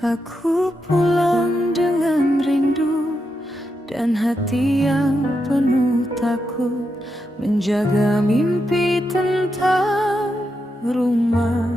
Aku pulang dengan rindu dan hati yang penuh takut, menjaga mimpi tentang rumah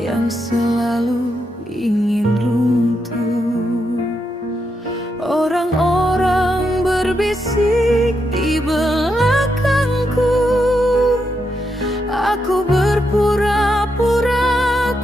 yang selalu ingin runtuh. Orang-orang berbisik di belakangku, aku berpura-pura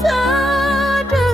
tak dengar.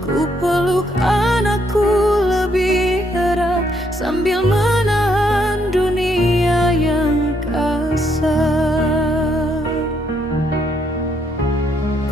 Ku peluk anakku lebih erat sambil menahan dunia yang kasar.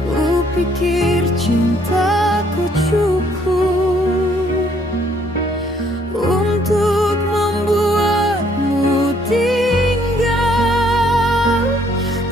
Ku pikir cintaku cukup untuk membuatmu tinggal.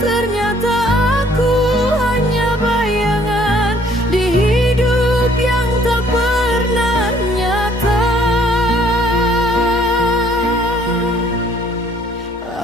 Ternyata aku hanya bayangan di hidup yang tak pernah nyata.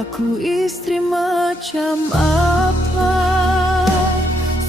Aku istri macam apa,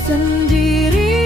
sendiri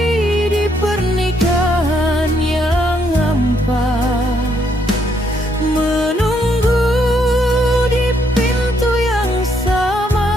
di pernikahan yang hampa, menunggu di pintu yang sama,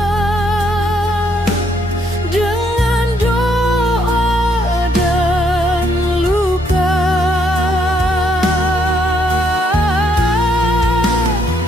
dengan doa dan luka.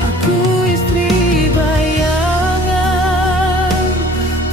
Aku istri bayangan,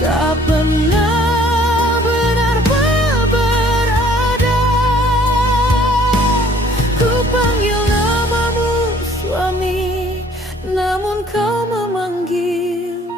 tak pernah benar-benar berada. Ku panggil namamu suami, namun kau memanggil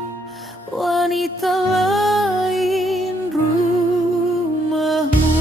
wanita lain rumahmu.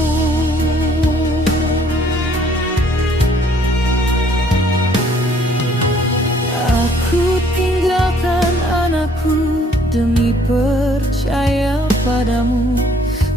Aku tinggalkan anakku demi percaya padamu.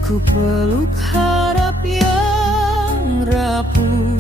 Ku peluk harap yang rapuh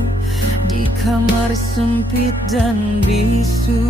di kamar sempit dan bisu.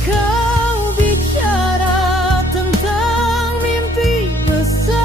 Kau bicara tentang mimpi besar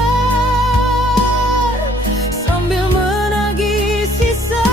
sambil menagih sisa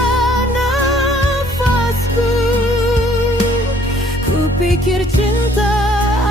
nafasku. Ku pikir cinta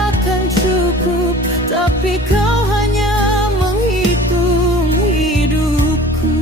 akan cukup, tapi kau hanya menghitung hidupku.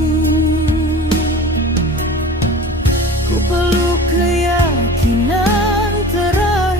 Ku peluk keyakinan terakhir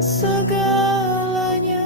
segalanya.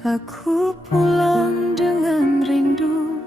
Aku pulang dengan rindu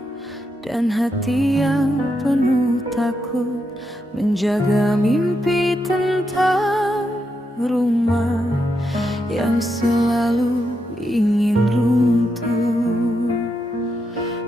dan hati yang penuh takut, menjaga mimpi tentang rumah yang selalu ingin runtuh.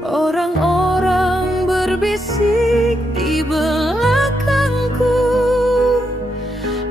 Orang-orang berbisik di belakangku,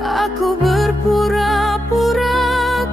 aku berpura-pura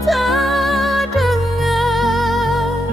tak dengar.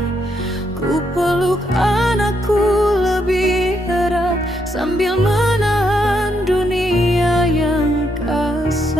Ku peluk anakku lebih erat sambil menahan dunia yang kasar.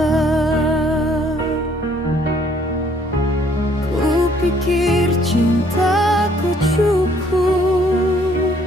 Ku pikir cintaku cukup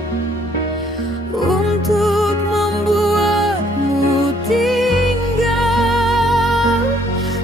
untuk membuatmu tinggal.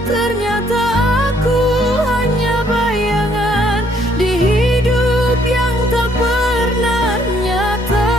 Ternyata aku hanya bayangan di hidup yang tak pernah nyata.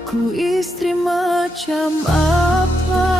Aku istri macam apa,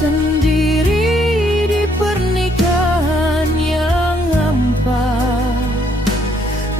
sendiri di pernikahan yang hampa,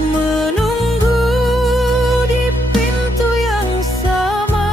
menunggu di pintu yang sama,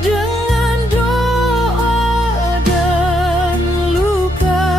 dengan doa dan luka.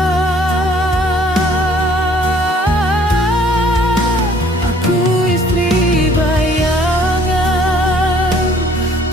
Aku istri bayangan,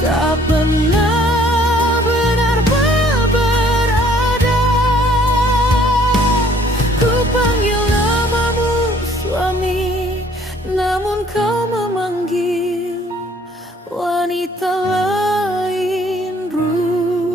tak pernah benar-benar berada. Ku panggil namamu suami, namun kau memanggil wanita lain rumahmu.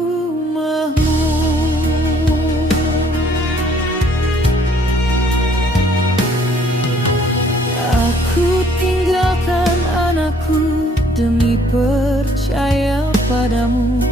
Aku tinggalkan anakku demi percaya padamu.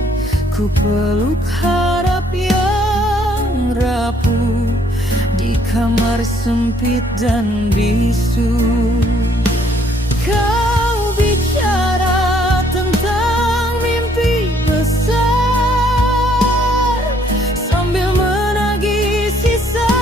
Ku peluk harap yang rapuh di kamar sempit dan bisu. Kau bicara tentang mimpi besar sambil menagih sisa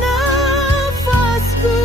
nafasku.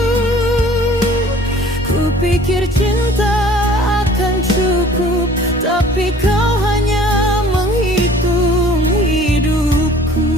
Ku pikir cinta akan cukup, tapi kau hanya menghitung hidupku.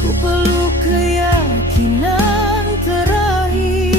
Ku peluk keyakinan terakhir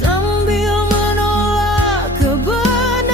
sambil menolak kebenaran.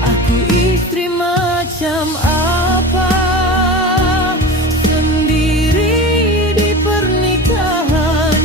Aku istri macam apa, sendiri di pernikahan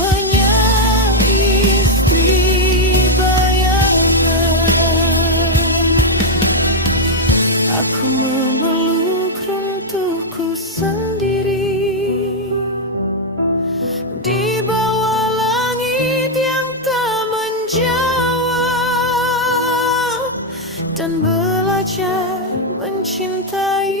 dan belajar mencintai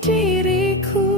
diriku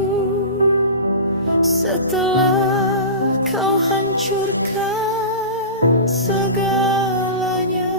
setelah kau hancurkan segalanya.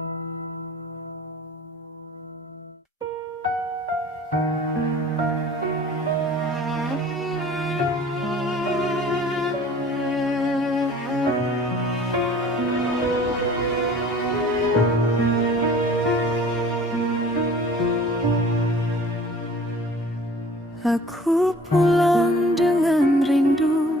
Aku pulang dengan rindu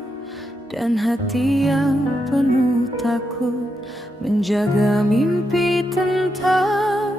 dan hati yang penuh takut, menjaga mimpi tentang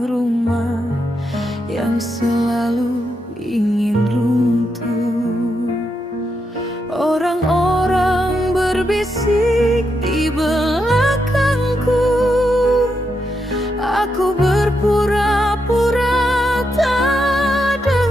rumah yang selalu ingin runtuh. Orang-orang berbisik di belakangku, aku berpura-pura tak dengar.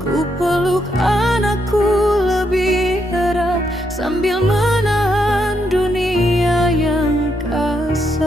Ku peluk anakku lebih erat sambil menahan dunia yang kasar.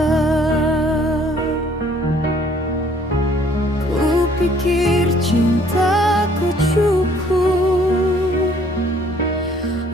Ku pikir cintaku cukup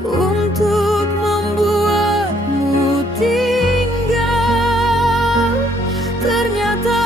untuk membuatmu tinggal. Ternyata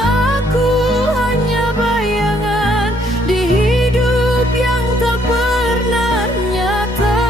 aku hanya bayangan di hidup yang tak pernah nyata.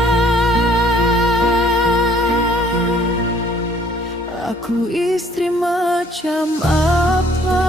Aku istri macam apa,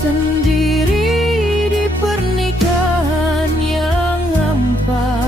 sendiri di pernikahan yang hampa,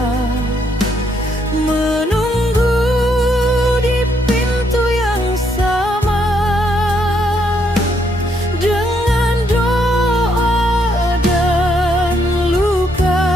menunggu di pintu yang sama dengan doa dan luka.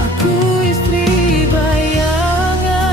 Aku istri bayangan,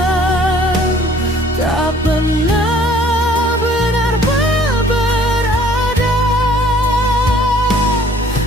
tak pernah benar-benar berada.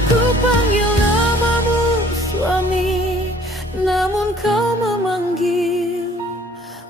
Ku panggil namamu suami, namun kau memanggil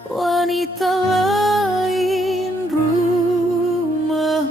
wanita lain rumahmu.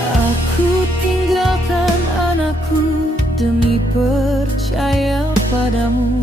Aku tinggalkan anakku demi percaya padamu.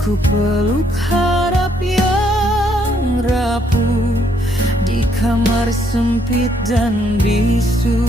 Ku peluk harap yang rapuh di kamar sempit dan bisu.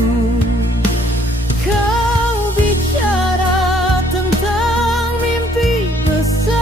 Kau bicara tentang mimpi besar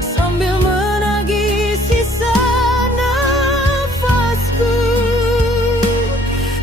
sambil menagih sisa nafasku.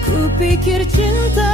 Ku pikir cinta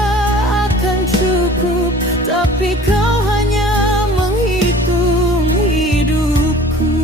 akan cukup, tapi kau hanya menghitung hidupku.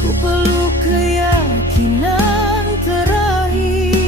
Ku peluk keyakinan terakhir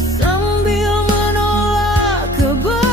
sambil menolak kebenaran.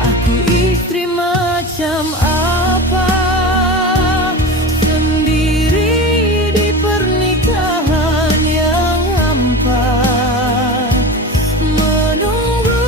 Aku istri macam apa, sendiri di pernikahan yang hampa, menunggu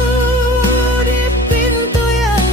di pintu yang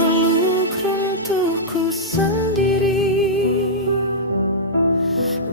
memeluk runtuhku sendiri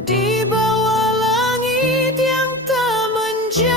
di bawah langit yang tak menjawab,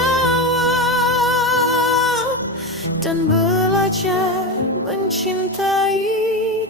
dan belajar mencintai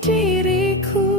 diriku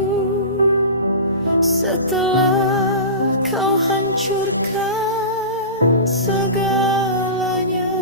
setelah kau hancurkan segalanya.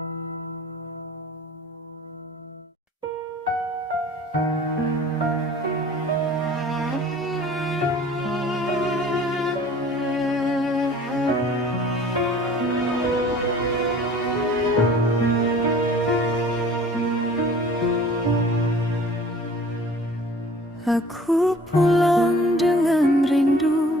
Aku pulang dengan rindu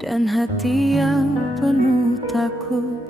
dan hati yang penuh takut,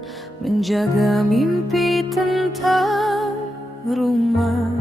menjaga mimpi tentang rumah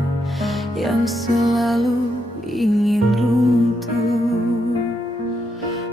yang selalu ingin runtuh.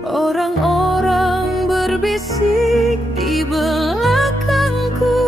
Orang-orang berbisik di belakangku,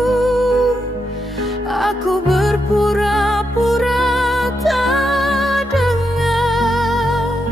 aku berpura-pura tak dengar.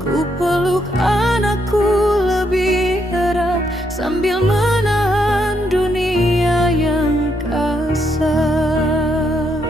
Ku peluk anakku lebih erat sambil menahan dunia yang kasar.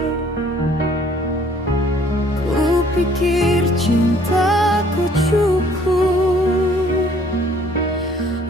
Ku pikir cintaku cukup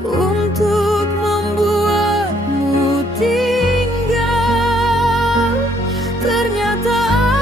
untuk membuatmu tinggal. Ternyata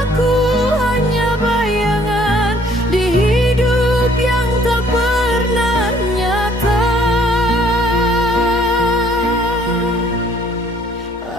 aku hanya bayangan di hidup yang tak pernah nyata.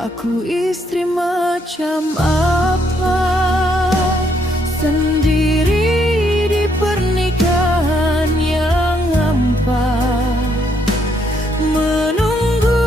Aku istri macam apa, sendiri di pernikahan yang hampa, menunggu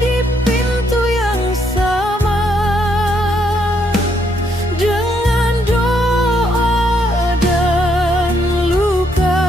di pintu yang sama dengan doa dan luka.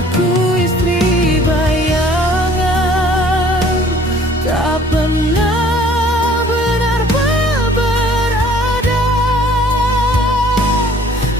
Aku istri bayangan, tak pernah benar-benar berada.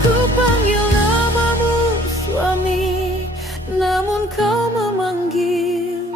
Ku panggil namamu suami, namun kau memanggil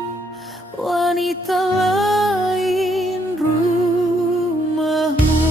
wanita lain rumahmu.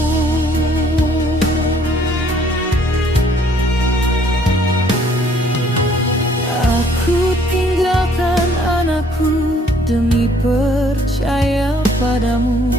Aku tinggalkan anakku demi percaya padamu.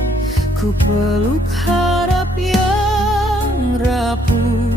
Ku peluk harap yang rapuh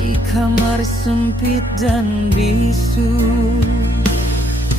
di kamar sempit dan bisu.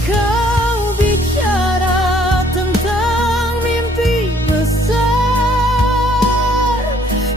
Kau bicara tentang mimpi besar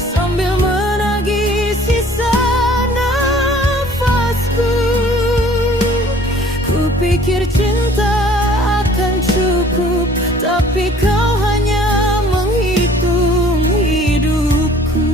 sambil menagih sisa nafasku. Ku pikir cinta akan cukup, tapi kau hanya menghitung hidupku.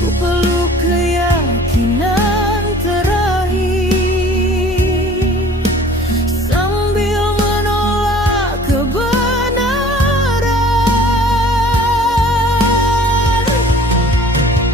Ku peluk keyakinan terakhir sambil menolak kebenaran.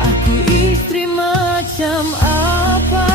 Aku istri macam apa,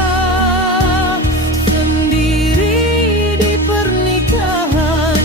sendiri di pernikahan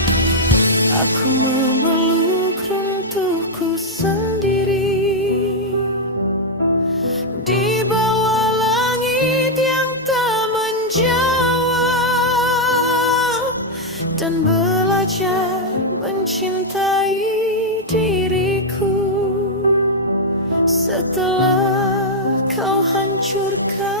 setelah kau hancurkan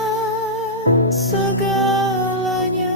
segalanya.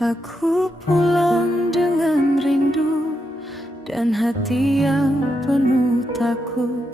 Aku pulang dengan rindu dan hati yang penuh takut,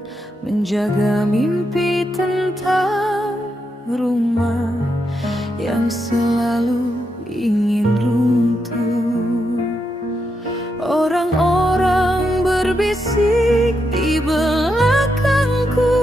menjaga mimpi tentang rumah yang selalu ingin runtuh. Orang-orang berbisik di belakangku,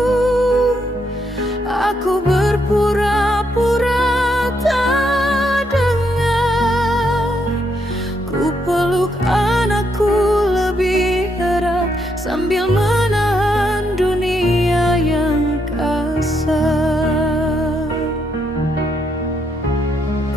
aku berpura-pura tak dengar. Ku peluk anakku lebih erat sambil menahan dunia yang kasar.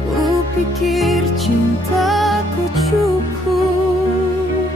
Ku pikir cintaku cukup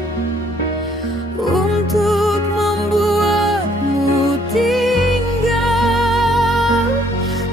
untuk membuatmu tinggal.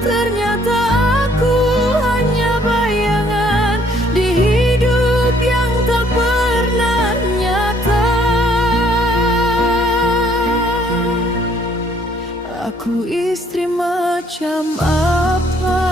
Ternyata aku hanya bayangan di hidup yang tak pernah nyata. Aku istri macam apa,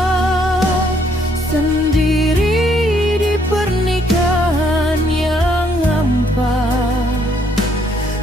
sendiri di pernikahan yang hampa,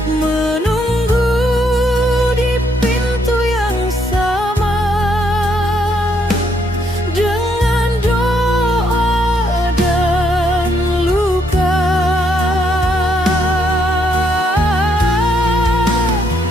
menunggu di pintu yang sama, dengan doa dan luka.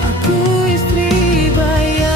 Aku istri bayangan,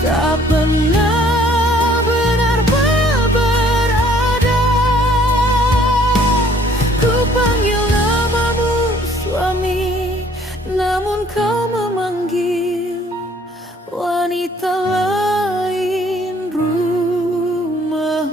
tak pernah benar-benar berada. Ku panggil namamu suami, namun kau memanggil wanita lain rumahmu.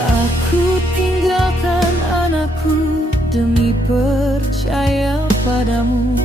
Aku tinggalkan anakku demi percaya padamu.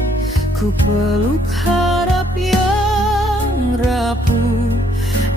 Ku peluk harap yang rapuh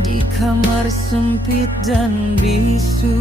di kamar sempit dan bisu.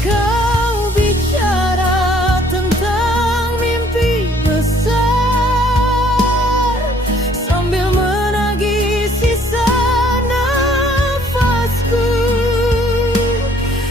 Kau bicara tentang mimpi besar sambil menagih sisa nafasku.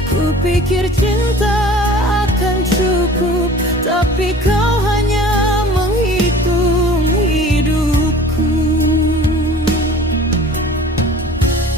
Ku pikir cinta akan cukup, tapi kau hanya menghitung hidupku.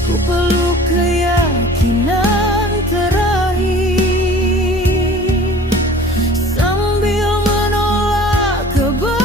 Ku peluk keyakinan terakhir sambil menolak kebenaran.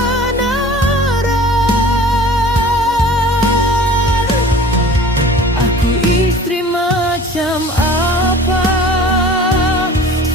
Aku istri macam apa,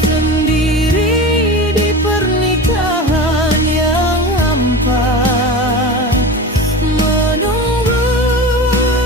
sendiri di pernikahan yang hampa, menunggu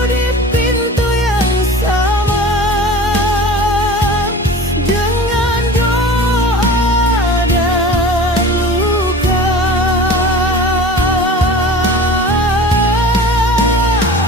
di pintu yang sama, dengan doa dan luka.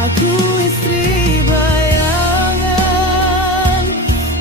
Aku istri bayangan,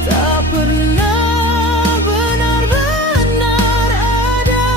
tak pernah benar-benar ada.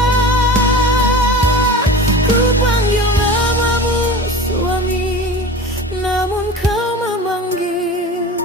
Ku panggil namamu suami, namun kau memanggil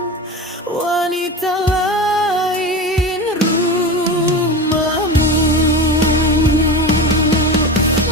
wanita lain rumahmu.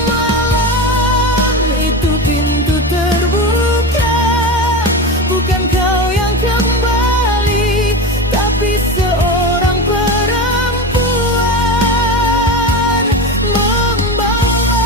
Malam itu pintu terbuka, bukan kau yang kembali, tapi seorang perempuan membawa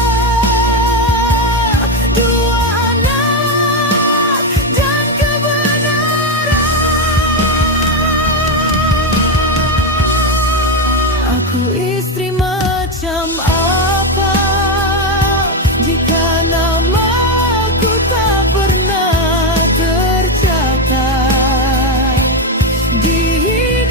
dua anak dan kebenaran. Aku istri macam apa,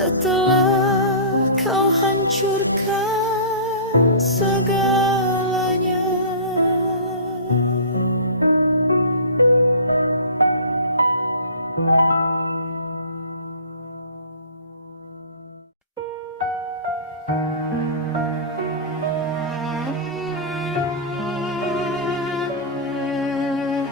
setelah kau hancurkan segalanya.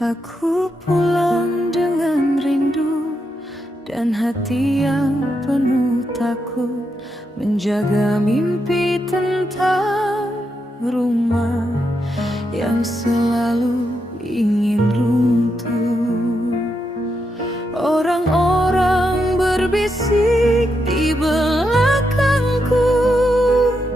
Aku pulang dengan rindu dan hati yang penuh takut, menjaga mimpi tentang rumah yang selalu ingin runtuh. Orang-orang berbisik di belakangku,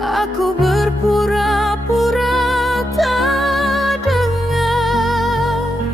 aku berpura-pura tak dengar.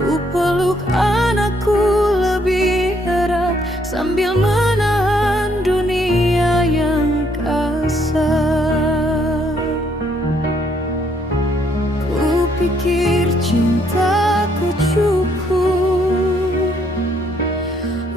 Ku peluk anakku lebih erat sambil menahan dunia yang kasar. Ku pikir cintaku cukup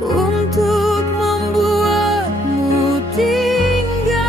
untuk membuatmu tinggal.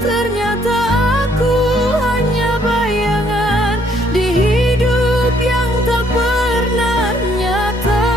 Ternyata aku hanya bayangan di hidup yang tak pernah nyata.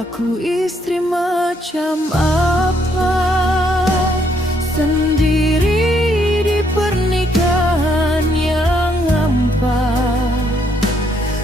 Aku istri macam apa, sendiri di pernikahan yang hampa,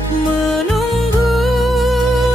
menunggu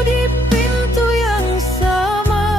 di pintu yang sama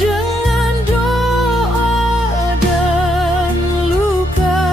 dengan doa dan luka.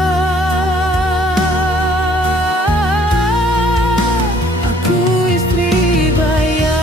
Aku istri bayangan,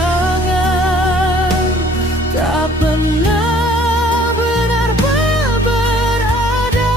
tak pernah benar-benar berada.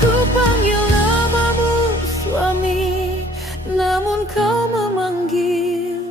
Ku panggil namamu suami, namun kau memanggil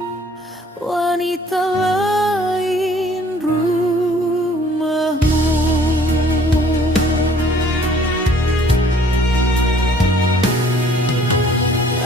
wanita lain rumahmu.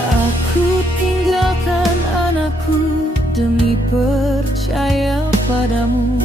Aku tinggalkan anakku demi percaya padamu.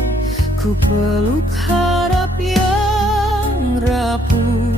Ku peluk harap yang rapuh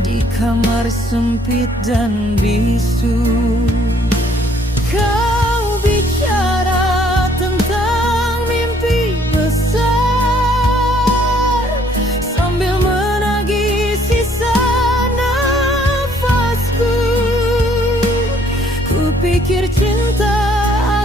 di kamar sempit dan bisu. Kau bicara tentang mimpi besar sambil menagih sisa nafasku. Ku pikir cinta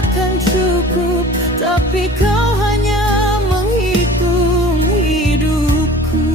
akan cukup, tapi kau hanya menghitung hidupku.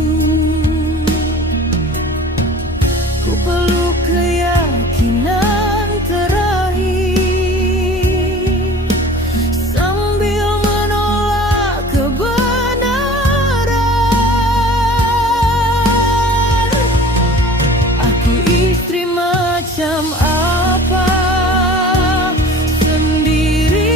Ku peluk keyakinan terakhir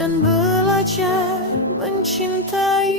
dan belajar mencintai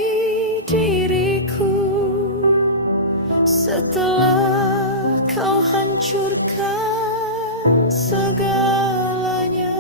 diriku. Setelah kau hancurkan segalanya.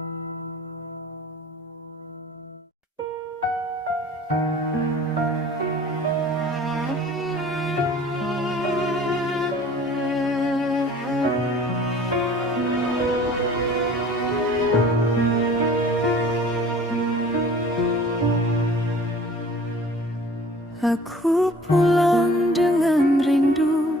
Aku pulang dengan rindu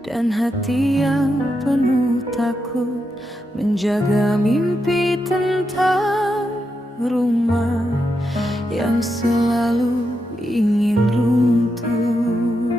dan hati yang penuh takut, menjaga mimpi tentang rumah yang selalu ingin runtuh.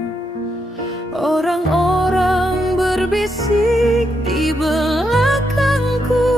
Orang-orang berbisik di belakangku,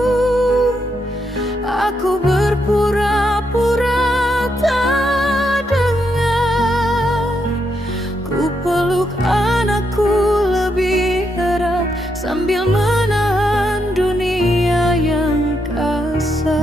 aku berpura-pura tak dengar. Ku peluk anakku lebih erat sambil menahan dunia yang kasar.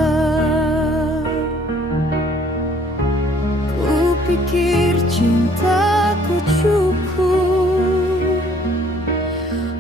Ku pikir cintaku cukup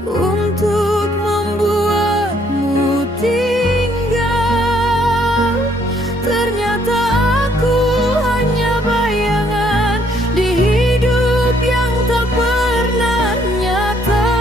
untuk membuatmu tinggal. Ternyata aku hanya bayangan di hidup yang tak pernah nyata.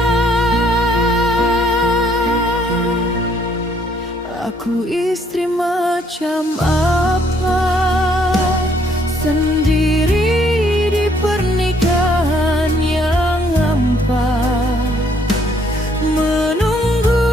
Aku istri macam apa, sendiri di pernikahan yang hampa, menunggu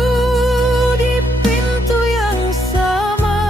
di pintu yang sama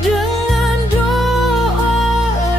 dengan doa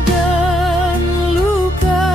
dan luka.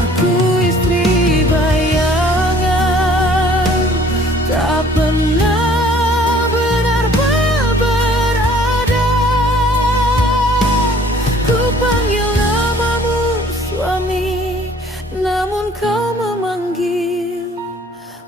Aku istri bayangan, tak pernah benar-benar berada. Ku panggil namamu suami, namun kau memanggil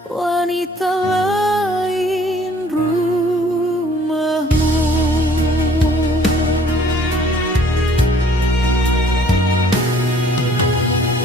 wanita lain rumahmu.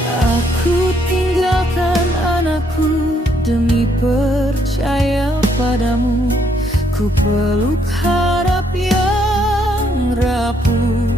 Aku tinggalkan anakku demi percaya padamu. Ku peluk harap yang rapuh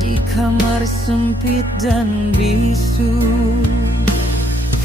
di kamar sempit dan bisu.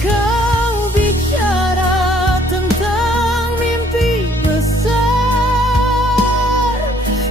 Kau bicara tentang mimpi besar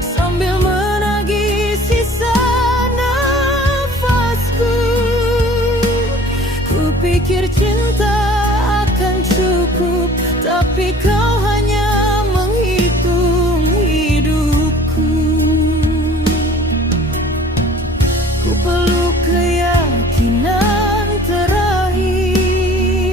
sambil menagih sisa nafasku. Ku pikir cinta akan cukup, tapi kau hanya menghitung hidupku. Ku peluk keyakinan terakhir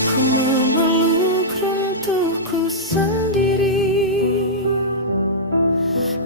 Aku memeluk runtuhku sendiri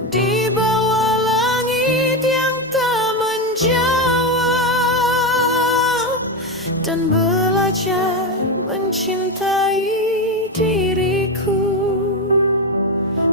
di bawah langit yang tak menjawab, dan belajar mencintai diriku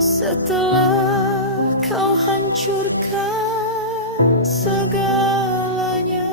setelah kau hancurkan segalanya.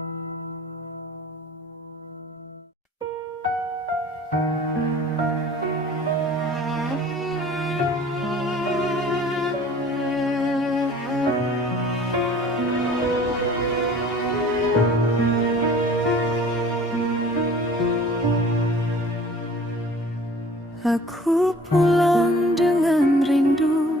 Aku pulang dengan rindu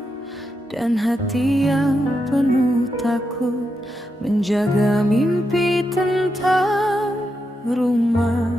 dan hati yang penuh takut, menjaga mimpi tentang rumah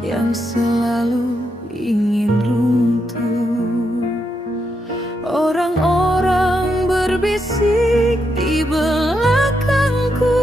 yang selalu ingin runtuh. Orang-orang berbisik di belakangku,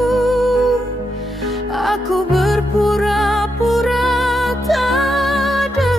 aku berpura-pura tak dengar.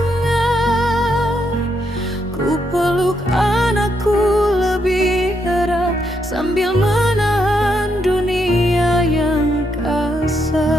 Ku peluk anakku lebih erat sambil menahan dunia yang kasar.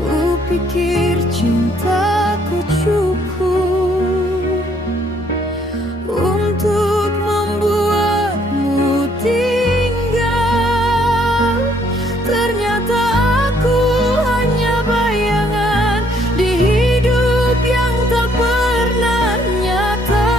Ku pikir cintaku cukup untuk membuatmu tinggal. Ternyata aku hanya bayangan di hidup yang tak pernah nyata.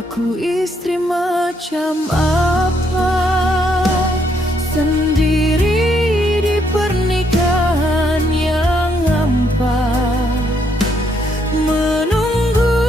Aku istri macam apa, sendiri di pernikahan yang hampa, menunggu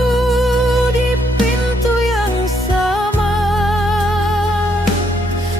di pintu yang sama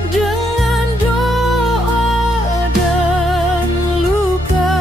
dengan doa dan luka.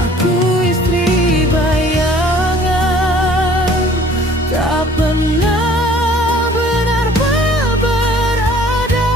Aku istri bayangan, tak pernah benar-benar berada.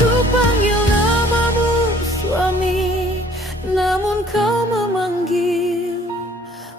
Ku panggil namamu suami, namun kau memanggil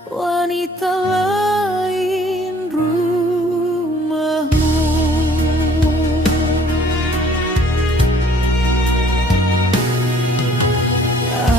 wanita lain rumahmu.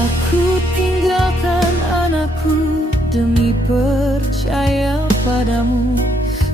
Aku tinggalkan anakku demi percaya padamu.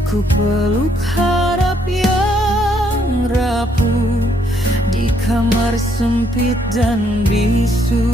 Ku peluk harap yang rapuh di kamar sempit dan bisu.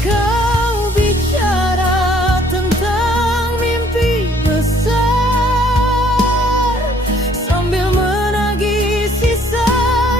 Kau bicara tentang mimpi besar sambil menagih sisa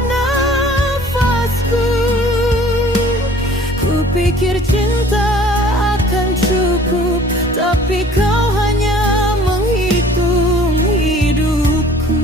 nafasku. Ku pikir cinta akan cukup, tapi kau hanya menghitung hidupku.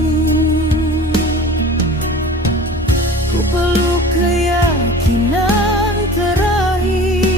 Ku peluk keyakinan terakhir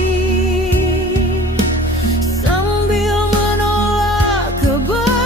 sambil menolak kebenaran.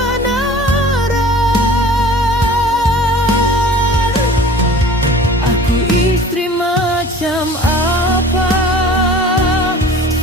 Aku istri macam apa,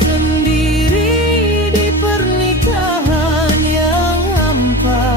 sendiri di pernikahan yang hampa,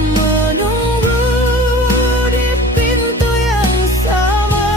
menunggu di pintu yang sama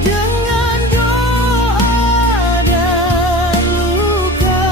dengan doa dan luka.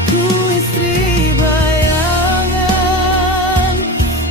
Aku istri bayangan,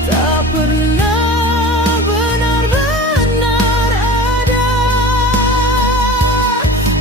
tak pernah benar-benar ada.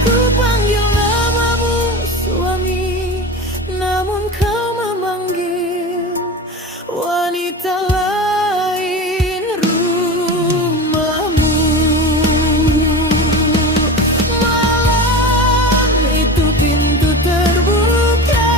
Ku panggil namamu suami, namun kau memanggil wanita lain rumahmu. Malam itu pintu terbuka,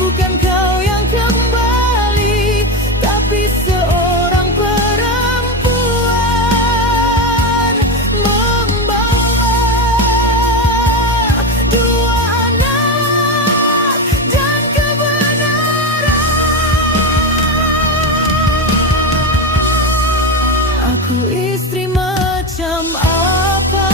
bukan kau yang kembali, tapi seorang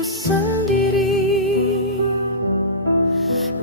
sendiri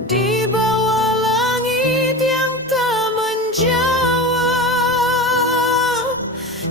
di bawah langit yang tak menjawab,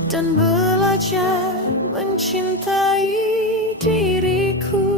dan belajar mencintai diriku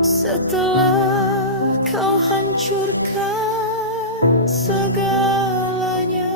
setelah kau hancurkan segalanya.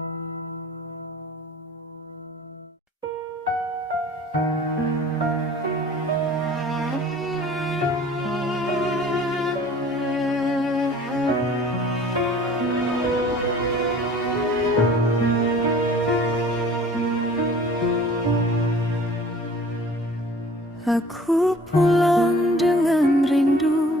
Aku pulang dengan rindu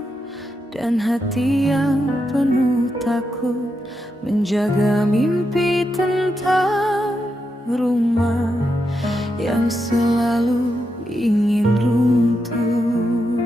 dan hati yang penuh takut, menjaga mimpi tentang rumah yang selalu ingin runtuh.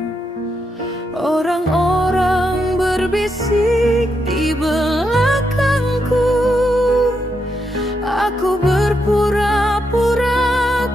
Orang-orang berbisik di belakangku, aku berpura-pura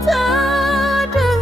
tak dengar.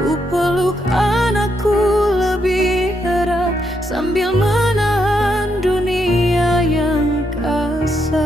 Ku peluk anakku lebih erat sambil menahan dunia yang kasar.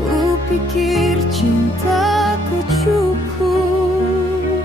Ku pikir cintaku cukup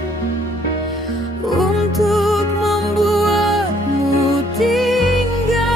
untuk membuatmu tinggal.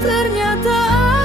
Ternyata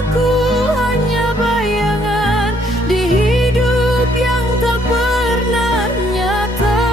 aku hanya bayangan di hidup yang tak pernah nyata.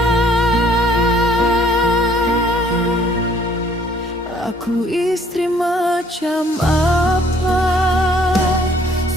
Aku istri macam apa,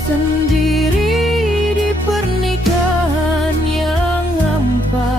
sendiri di pernikahan yang hampa,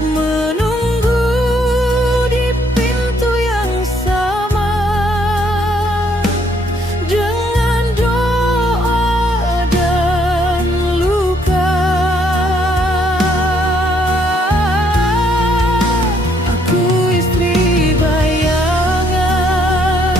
menunggu di pintu yang sama dengan doa dan luka. Aku istri bayangan,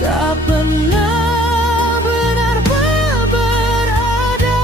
tak pernah benar-benar berada.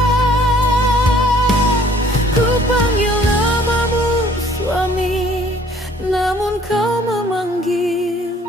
Ku panggil namamu suami, namun kau memanggil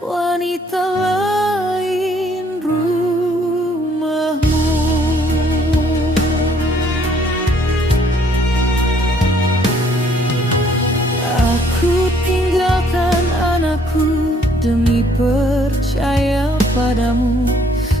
wanita lain rumahmu. Aku tinggalkan anakku demi percaya padamu.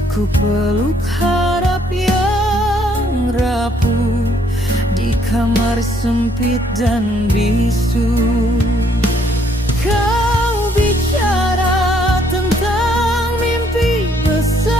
Ku peluk harap yang rapuh di kamar sempit dan bisu. Kau bicara tentang mimpi besar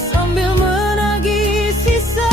sambil menagih sisa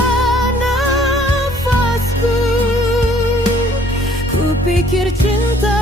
nafasku. Ku pikir cinta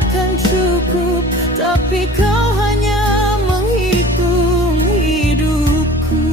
akan cukup, tapi kau hanya menghitung hidupku.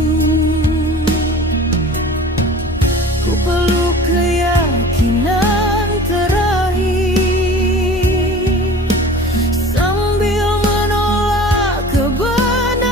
Ku peluk keyakinan terakhir sambil menolak kebenaran.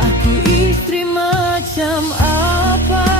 Aku istri macam apa,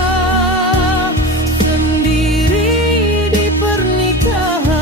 sendiri di pernikahan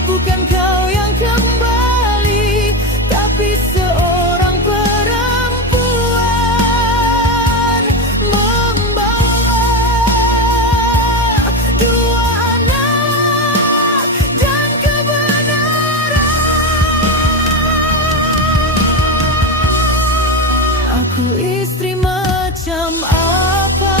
Aku istri macam apa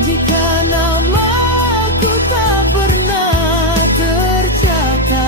jika namaku tak pernah tercatat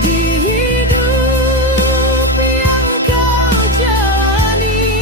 di hidup yang kau jalani,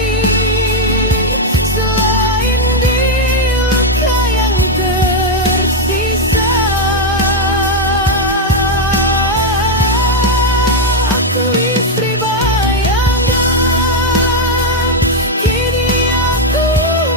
selain di luka yang tersisa. Aku istri bayangan, kini aku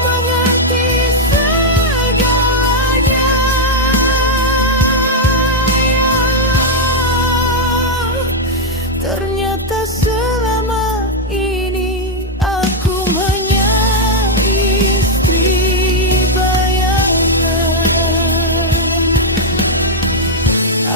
mengerti segalanya. Ya Allah, ternyata selama ini aku hanya istri bayangan.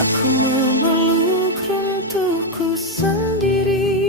Aku memeluk runtuhku sendiri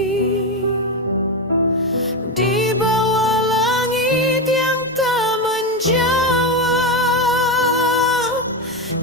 di bawah langit yang tak menjawab,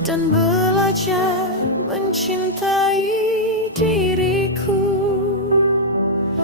dan belajar mencintai diriku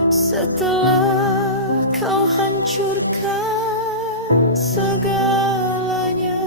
setelah kau hancurkan segalanya.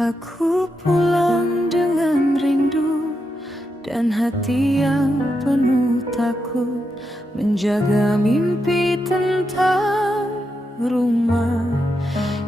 Aku pulang dengan rindu dan hati yang penuh takut, menjaga mimpi tentang rumah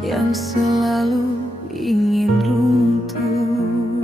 yang selalu ingin runtuh.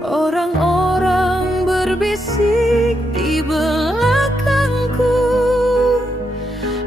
Orang-orang berbisik di belakangku,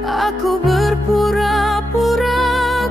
aku berpura-pura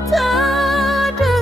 tak dengar.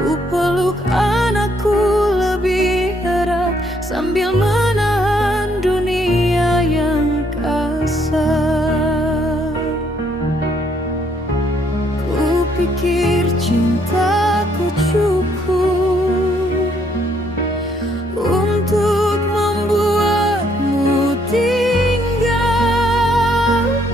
Ku peluk anakku lebih erat sambil menahan dunia yang kasar. Ku pikir cintaku cukup untuk membuatmu tinggal.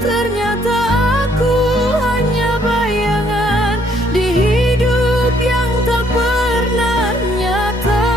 Ternyata aku hanya bayangan di hidup yang tak pernah nyata.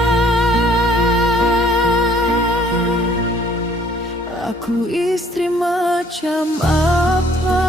Aku istri macam apa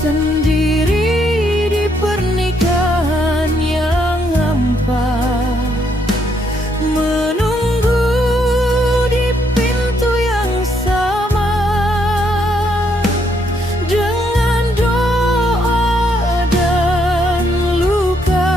sendiri di pernikahan yang hampa, menunggu di pintu yang sama dengan doa dan luka.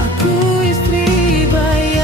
Aku istri bayangan,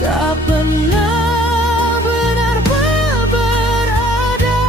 tak pernah benar-benar berada.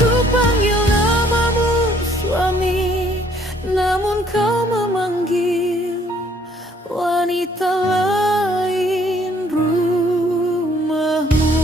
Ku panggil namamu suami, namun kau memanggil wanita lain rumahmu.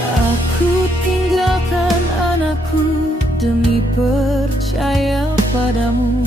Aku tinggalkan anakku demi percaya padamu.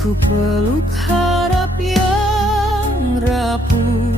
Ku peluk harap yang rapuh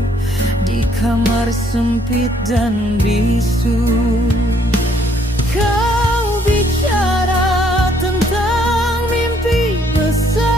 di kamar sempit dan bisu. Kau bicara tentang mimpi besar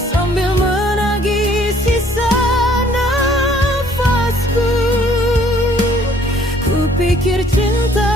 sambil menagih sisa nafasku. Ku pikir cinta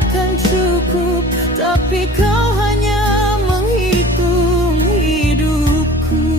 akan cukup, tapi kau hanya menghitung hidupku.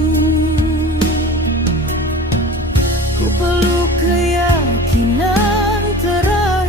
Ku peluk keyakinan terakhir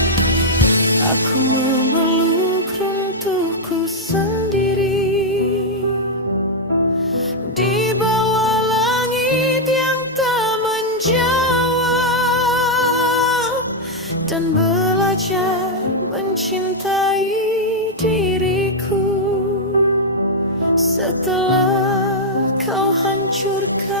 setelah kau hancurkan